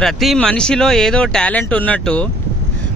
ప్రతి మనిషిలో ఏదో టాలెంట్ ఉన్నట్టు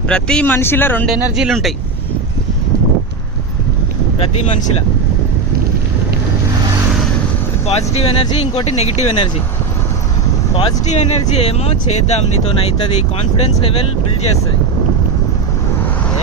ప్రతి మనిషిలో రెండు ఎనర్జీలు ఉంటాయి. ప్రతి మనిషిలో పాజిటివ్ ఎనర్జీ, ఇంకోటి నెగిటివ్ ఎనర్జీ. పాజిటివ్ ఎనర్జీ ఏమో చేద్దాం, నీతో అవుతుంది, కాన్ఫిడెన్స్ లెవెల్ బిల్డ్ చేస్తుంది.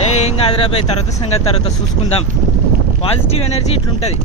ఏం కాదురా భయ్, తర్వాత చూసుకుందాం. పాజిటివ్ ఎనర్జీ ఇట్లుంటుంది.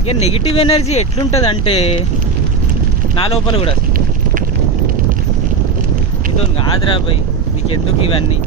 ఇక నెగిటివ్ ఎనర్జీ ఎట్లుంటుంది అంటే నా లోపల కూడా నీతో కాదురా భయ్, నీకెందుకు ఇవన్నీ,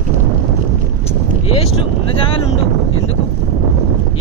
వేస్ట్, ఉన్న జాగాలు ఉండు, ఎందుకు,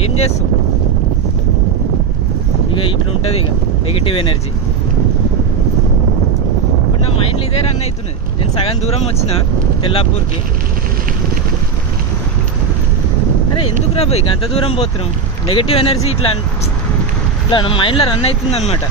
ఏం చేస్తావు, ఇక ఇట్లుంటుంది. ఇక నెగిటివ్ ఎనర్జీ ఇప్పుడు నా మైండ్లో ఇదే రన్ అవుతున్నది. నేను సగం దూరం వచ్చిన తెల్లాపూర్కి, అరే ఎందుకు రా భయ్ అంత దూరం పోతున్నాం. నెగిటివ్ ఎనర్జీ ఇట్లా నా మైండ్లో రన్ అవుతుంది అనమాట.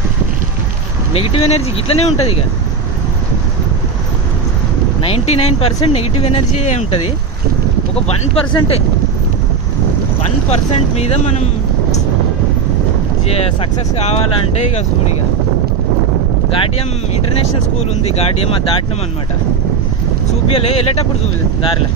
నెగిటివ్ ఎనర్జీ ఇట్లనే ఉంటుంది. ఇక 99% నెగిటివ్ ఎనర్జీ ఉంటుంది. ఒక 1% మీద మనం సక్సెస్ కావాలంటే ఇక చూడు, ఇక గాడియం ఇంటర్నేషనల్ స్కూల్ ఉంది, గాడియం అది దాటినాం అనమాట. చూపించలే, వెళ్ళేటప్పుడు చూపి దారిలో.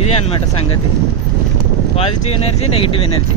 ఇదే అనమాట సంగతి, పాజిటివ్ ఎనర్జీ, నెగిటివ్ ఎనర్జీ.